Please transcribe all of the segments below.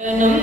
சரணம்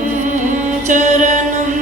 சரணம்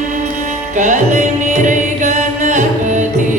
கலை நிறை கணபதி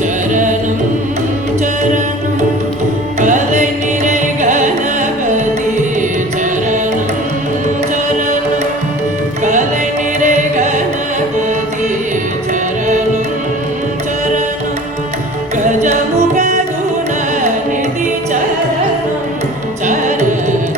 சரணம் சரணம் கலை நிறை கணபதி சரணம் சரணம் கலை நிறை கணபதி சரணம் சரணம் கஜமுக குண நிதி சரணம் சரணம்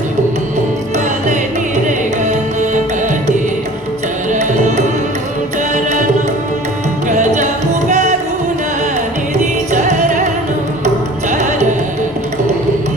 கலை நிறை கணபதி சரணம் சரணம் கஜமுக குண நிதி சரணம் சரணம்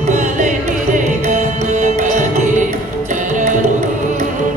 கலை நிறை கணபதி சரணம்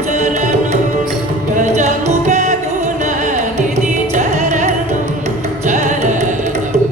சரணம் கஜமுக குண நிதி சரணம் சரணம்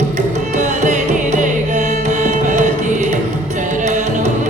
கலை நிறை கணபதி சரணம்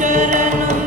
சரணம்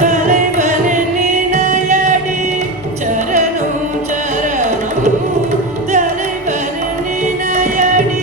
தலைவனே நினையடி சரணம் சரணம் தலைவனே நினையடி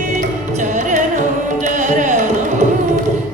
சரணம் சரணம்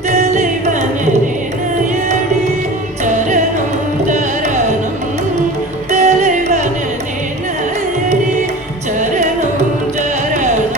தலைவனே நினையடி சரணம் சரணம் தலைவனே நினையடி சரணம் சரணம்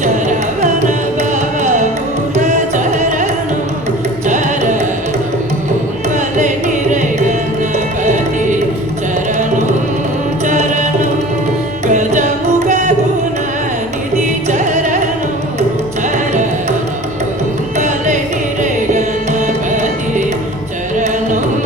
சரவண பவகுண சரணம் சரணம் கலை நிறை கணபதி சரணம் சரணம் கஜமுக குண நிதி சரணம் சரணம் கலை நிறை கணபதி சரணம்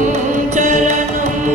சரணம்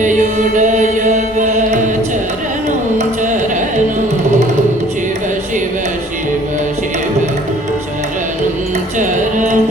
சிலைமலையுடையவ சரணம் சரணம் சிவ சிவ சிவ சிவ சரணம் சரணம்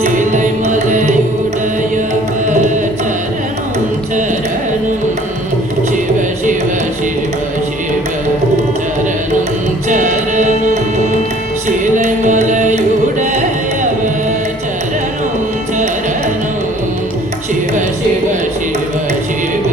சிலைமலையுடையவ சரணம் சரணம் சிவ சிவ சிவ சிவ சரணம் சரணம் சிலைமலையுடையவ சரணம் சரணம் சிவ சிவ சிவ சிவ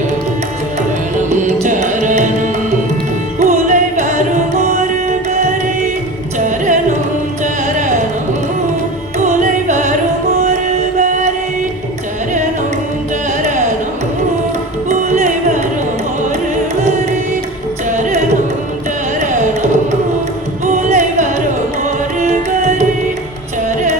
சரணம் சரணம்